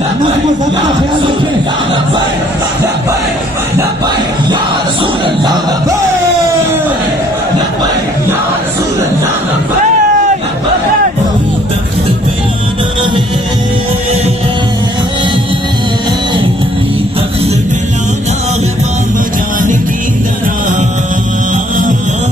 नज़्म व ज़ब्त का ख्याल रखें।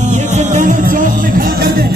ये कंटेनर चौक में खड़ा कर दें।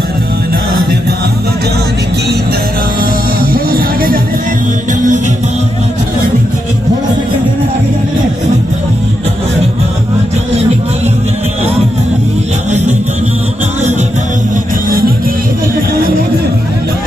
थोड़ा सा आगे जाने दें, थोड़ा सा कंटेनर आगे जाने दें।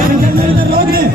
कंटेनर इधर रोक दें।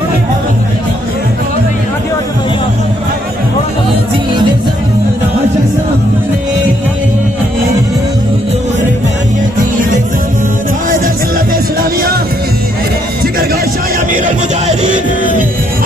अमीर मुजाहिदीन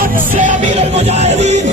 अक्से अमीर मुजाहिदीन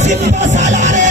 सिद्दा सालारे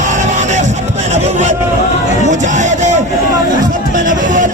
कारवाने खत्म नबुव्वत मुजाहिदे खत्म नबुव्वत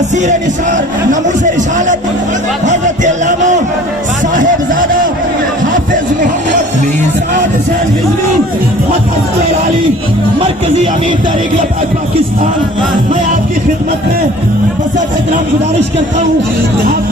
असीर निशार नमूस रिसालत हज़रत अल्लामा साहिबजादा हाफिज मोहम्मद साद हुसैन रिजवी मकतबुल आली मरकजी अमीर तहरीक लबाक पाकिस्तान, मैं आपकी खिदमत में बसत एहतराम गुजारिश करता हूँ आप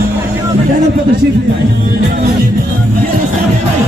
चैनल पर तशरीफ ले आए। ये रास्ता दे भाई,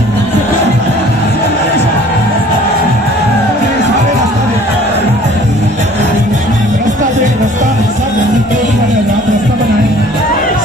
रास्ता बनाए,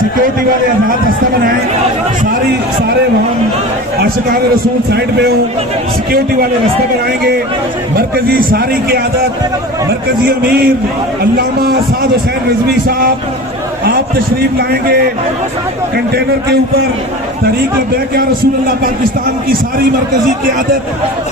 सिक्योरिटी वाले आजाद रास्ता बनाए, सारे वहाँ आशिकान रसूल साइड पे हो, सिक्योरिटी वाले रास्ता बनाएंगे। मरकजी सारी की आदत मरकजी अमीर अल्लामा साद हुसैन रिजवी साहब आप तशरीफ लाएंगे। कंटेनर के ऊपर तहरीक लब्बैक या रसूलुल्लाह पाकिस्तान की सारी मरकजी क़यादत,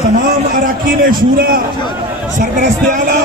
तमाम अरकान शूरा, सरपरस्त आला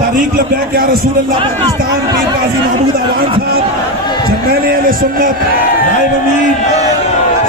तहरीक लब्बैक या रसूलुल्लाह पाकिस्तान पीर काजी महमूद अवान साहब, जर्नैल अहले सुन्नत नायब अमीर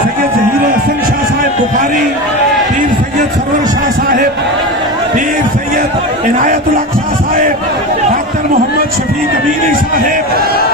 सैयद ज़हीर हसन शाह साहब बुखारी, पीर सैयद सरवर शाह साहब, पीर सैयद इनायतुल हक शाह साहब, डॉक्टर मोहम्मद शफीक अमीनी साहब,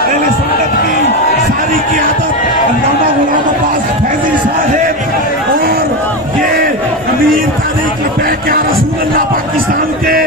अहले सुन्नत की सारी क़यादत अल्लामा गुलाम अब्बास फैजी साहब, और ये अमीर तहरीक लब्बैक या रसूलुल्लाह पाकिस्तान के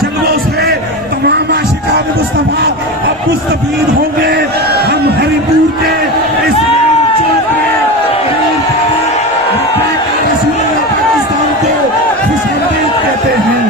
जलवों से तमाम आशिकान मुस्तफा अब मुस्तफीद होंगे। हम हरिपुर के इस चौक में अमीर तहरीक लब्बैक या रसूलुल्लाह पाकिस्तान को खुशामदीद कहते हैं।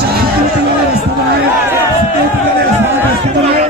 सिक्योरिटी वाले रास्ता बनाए, सिक्योरिटी वाले आजाद रास्ता बनाए,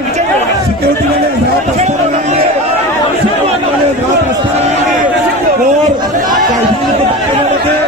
सिक्योरिटी वाले आजाद रास्ता बनाएंगे, सिक्योरिटी वाले आजाद रास्ता बनाएंगे और कायदीन को धक्के न लगे,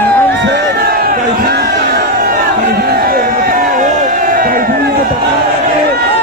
आराम से कायदीन को धक्का न लगे।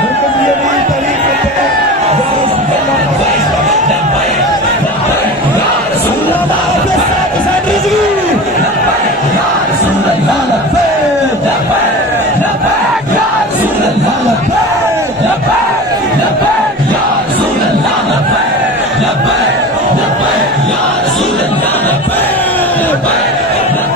मरकजी अमीर तहरीक लब्बैक या रसूल अल्लाह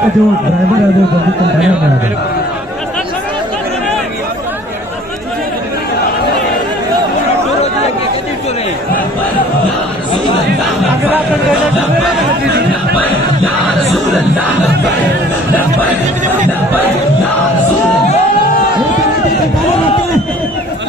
का जो ड्राइवर है वो जल्दी कंटेनर में आ जाए।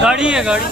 गाड़ी है गाड़ी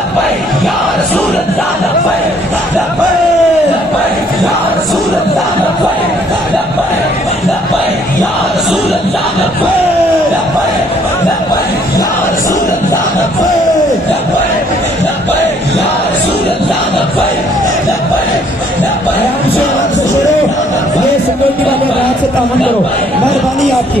मेहरबानी आपकी,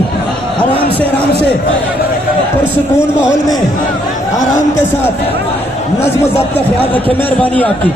आराम से पुरसुकून माहौल में आराम के साथ नज़्म ज़ब्त का ख्याल रखें। मेहरबानी आपकी।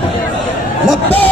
लब्बैक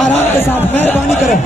आराम के साथ मेहरबानी करें।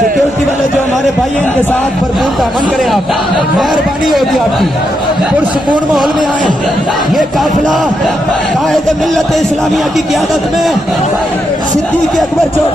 सिक्योरिटी वाले जो हमारे भाई हैं इनके साथ भरपूर तामन करें आप, मेहरबानी होगी आपकी। पुरसुकून माहौल में आए। ये काफिला कायद मिल्लत इस्लामिया की क़यादत में सिद्दीक़ अकबर चौक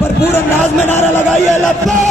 भरपूर अंदाज में नारा लगाइए लब्बैक।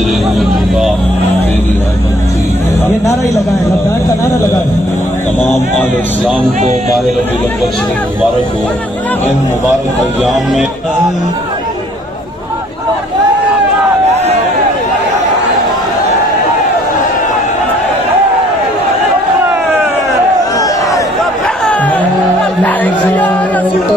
गुजरे हुए खुदा तेरी रहमत थी। ये नारा ही लगाएं, लबैक का नारा लगाएं। तमाम आले इस्लाम को माह रबीउल अव्वल शरीफ मुबारक हो। इन मुबारक अय्याम में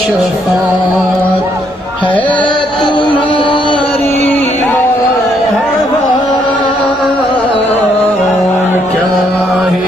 शफात है तुम्हारी वहाँ क्या है।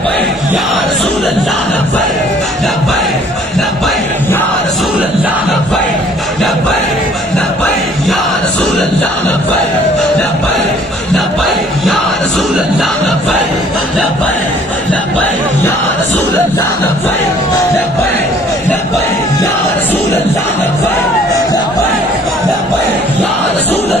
Rasulallah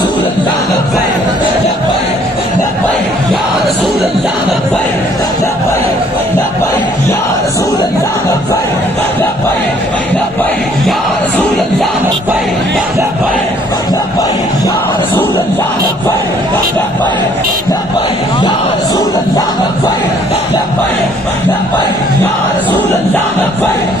Fight!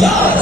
या